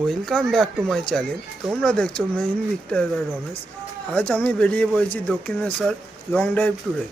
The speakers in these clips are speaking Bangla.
Welcome back to my channel. তোমরা দেখছো মেইন ভিক্টর রমেশ। আজ আমি বেরিয়ে পড়েছি দক্ষিণেশ্বর লং ড্রাইভ ট্যুরে।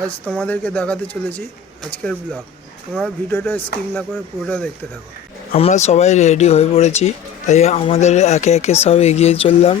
আজ তোমাদেরকে দেখাতে চলেছি আজকের ব্লগ। তোমরা ভিডিওটা স্কিপ না করে পুরোটা দেখতে থাকো। আমরা সবাই রেডি হয়ে পড়েছি, তাই আমাদের একে একে সব এগিয়ে চললাম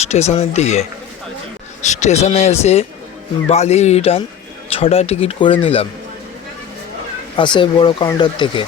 স্টেশনের দিকে। স্টেশনে এসে বালি রিটার্ন 6টা টিকিট করে নিলাম পাশে বড় কাউন্টার থেকে।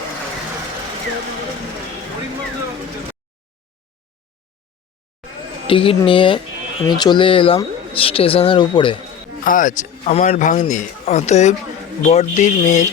টিকিট নিয়ে আমি চলে এলাম স্টেশনের উপরে। আজ আমার ভাগ্নি অতএব বড়দির মেয়ের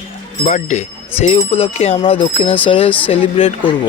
বার্থডে, সেই উপলক্ষে আমরা দক্ষিণেশ্বরে সেলিব্রেট করব।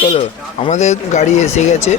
চলো, আমাদের গাড়ি এসে গেছে,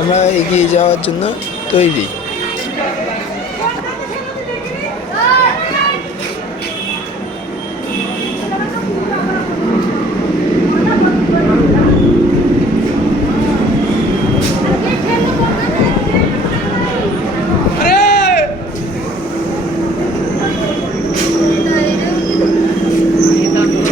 আমরা এগিয়ে যাওয়ার জন্য তৈরি।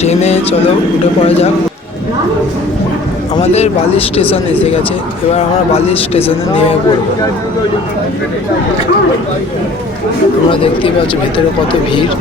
ট্রেনে চলো উঠে পড়া যাক। আমাদের বালি স্টেশন এসে গেছে, এবার আমরা বালি স্টেশনে নেমে পড়ব। তোমরা দেখতেই পাচ্ছ ভেতরে কত ভিড়।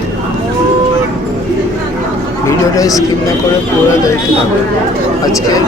ভিডিওটা স্কিপ না করে পুরো দেখতে থাকবে আজকের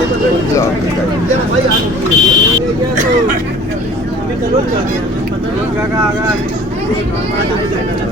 ব্লগ।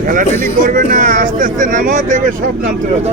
ঠেলাঠেলি করবে না, আস্তে আস্তে নামাও, দেখবে সব নামতে পারবে।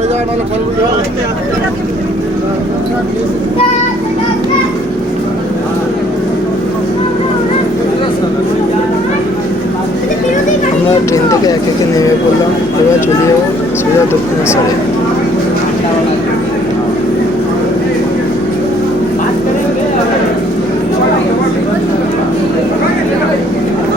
আমরা ট্রেন থেকে একে একে নেমে পড়লাম, এবার চলে যাবো সোজা দক্ষিণেশ্বরে।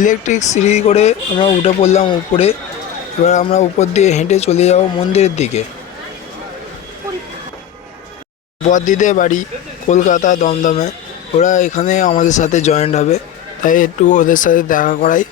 ইলেকট্রিক সিঁড়ি করে আমরা উঠে পড়লাম উপরে। এবার আমরা উপর দিয়ে হেঁটে চলে যাব মন্দিরের দিকে। বড়দিদের বাড়ি কলকাতা দমদমে, ওরা এখানে আমাদের সাথে জয়েন্ট হবে, তাই একটু ওদের সাথে দেখা করাই,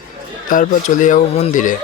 তারপর চলে যাব মন্দিরে।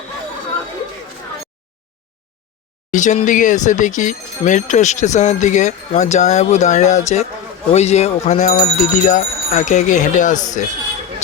পিছন দিকে এসে দেখি মেট্রো স্টেশনের দিকে আমার জামাইবাবু দাঁড়িয়ে আছে। ওই যে ওখানে আমার দিদিরা একে একে হেঁটে আসছে।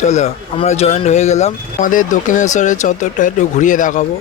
চলো, আমরা জয়েন্ট হয়ে গেলাম। আমাদের দক্ষিণেশ্বরের চত্বরটা একটু ঘুরিয়ে দেখাবো।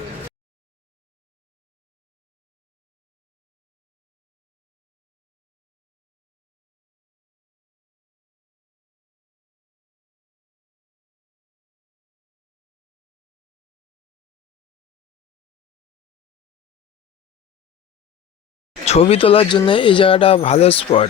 ছবি তোলার জন্য এই জায়গাটা ভালো স্পট,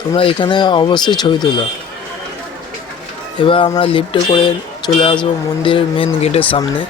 তোমরা এখানে অবশ্যই ছবি তোলো। এবার আমরা লিফটে করে চলে আসবো মন্দিরের মেন গেটের সামনে।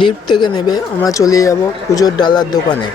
লিফট থেকে নেবে আমরা চলে যাব পুজোর ডালার দোকানে।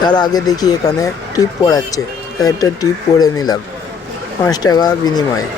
তার আগে দেখি এখানে টিপ পড়াচ্ছে, তাই একটা টিপ পরে নিলাম 5 টাকা বিনিময়ে।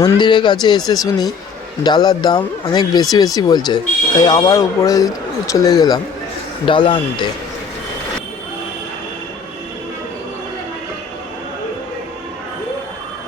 মন্দিরের কাছে এসে শুনি ডালার দাম অনেক বেশি বেশি বলছে, তাই আবার উপরে চলে গেলাম ডালা আনতে।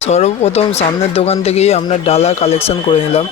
সর্বপ্রথম সামনের দোকান থেকেই আমরা ডালা কালেকশন করে নিলাম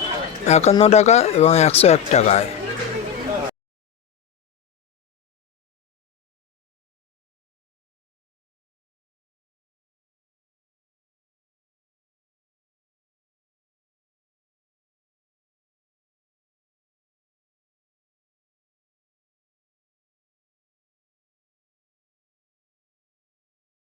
51 টাকা এবং 101 টাকায়।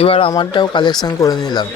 এবার আমারটাও কালেকশন করে নিলাম।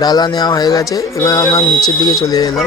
ডালা নেওয়া হয়ে গেছে, এবার আমরা নিচের দিকে চলে এলাম।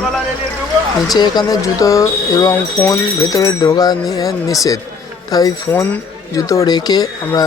নিচে এখানে জুতো এবং ফোন ভেতরে ঢোকা নিষেধ, তাই ফোন জুতো রেখে আমরা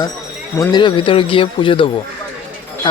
মন্দিরের ভিতরে গিয়ে পুজো দেবো।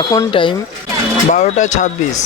এখন টাইম 12:26।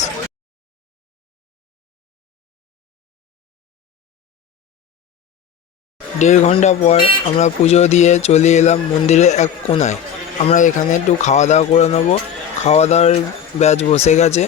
দেড় ঘন্টা পর আমরা পুজো দিয়ে চলে এলাম মন্দিরের এক কোণায়। আমরা এখানে একটু খাওয়া দাওয়া করে নেবো। খাওয়া দাওয়ার ব্যাচ বসে গেছে,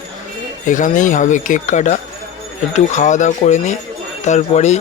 এখানেই হবে কেক কাটা। একটু খাওয়া দাওয়া করে নিই, তারপরেই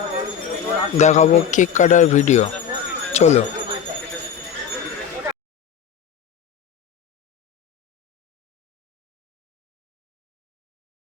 দেখাবো কেক কাটার ভিডিও। চলো।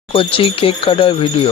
করছি কেক কাটার ভিডিও।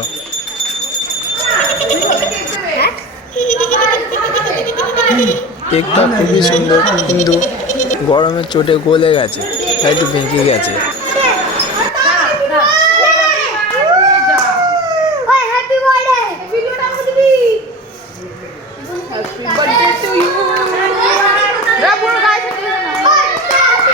কেকটা খুবই সুন্দর, কিন্তু গরমের চোটে গলে গেছে, তাই একটু ভেঙে গেছে।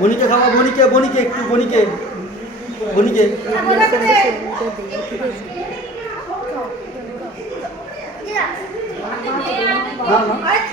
বনিকে খাওয়া, বনিকে একটু বনিকে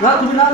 না তুমি না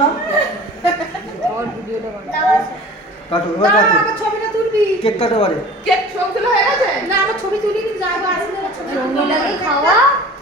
কাটো, এবার কাটো, ছবিটা তুলবি, কেক কাটো বারে। কেক ছবি তোলা হয়ে গেছে না? আমার ছবি তুলি কিন্তু যাবো আসলে ছবি লাগে খাওয়া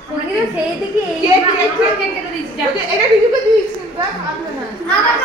তোমাকে তো খেয়ে দেখি এই কেক কেটে দিয়েছি। এটা ভিডিও দিয়েছি দেখ আসবে না আমার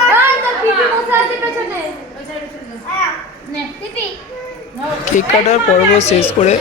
তো পিপি বসে আছে পেছনে ওই সাইডে চলে যা নে পিপি। কেক কাটার পর্ব শেষ করে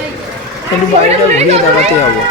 একটু বাইরেটা ঘুরিয়ে দেখাতে যাবো।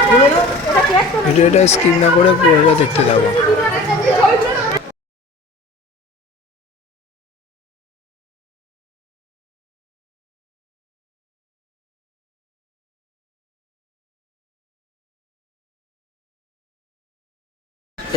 ভিডিওটা স্কিপ না করে পুরোটা দেখতে যাবো।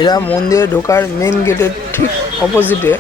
এরা মন্দিরে ঢোকার মেন গেটের ঠিক অপোজিটে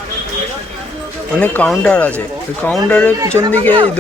অনেক কাউন্টার আছে। ওই কাউন্টারের পিছন দিকে এই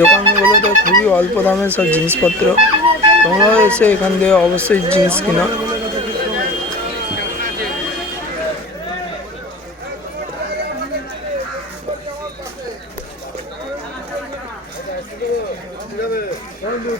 দোকানগুলোতে খুবই অল্প দামের সব জিনিসপত্র। তোমরাও এসে এখান থেকে অবশ্যই জিনিস কিনো।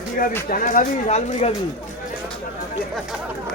কি খাবি? চানা খাবি? ঝালমুড়ি খাবি?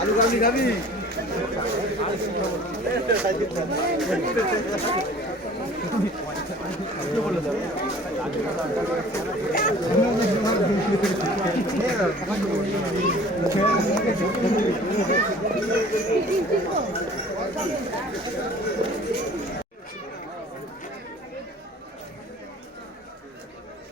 আলু খাবি খাবি?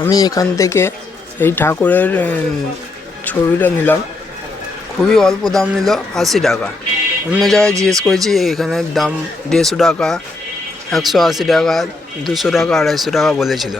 আমি এখান থেকে এই ঠাকুরের ছবিটা নিলাম। খুবই অল্প দাম নিল, 80 টাকা। অন্য জায়গায় জিজ্ঞেস করেছি, এখানের দাম 150 টাকা, 180 টাকা, 200 টাকা, 250 টাকা বলেছিল।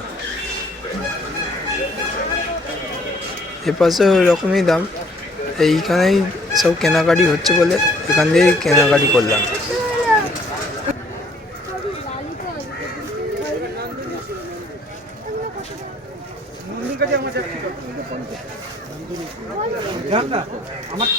এপাশে ওই রকমই দাম। এইখানেই সব কেনাকাটি হচ্ছে বলে এখান থেকেই কেনাকাটি করলাম।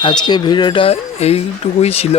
আজকে ভিডিওটা এইটুকুই ছিল,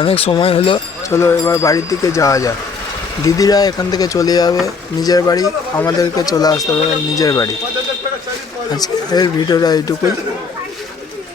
অনেক সময় হলো। চলো এবার বাড়ির দিকে যাওয়া যাক। দিদিরা এখান থেকে চলে যাবে নিজের বাড়ি, আমাদেরকে চলে আসতে হবে নিজের বাড়ি। আজকের ভিডিওটা এইটুকুই,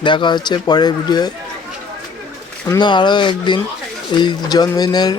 দেখা হচ্ছে পরের ভিডিওয়ে। অন্য আরও একদিন এই জন্মদিনের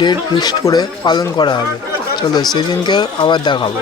ডেট ফিক্সড করে পালন করা হবে। চলো সেদিনকে আবার দেখাবো।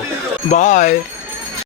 বাই।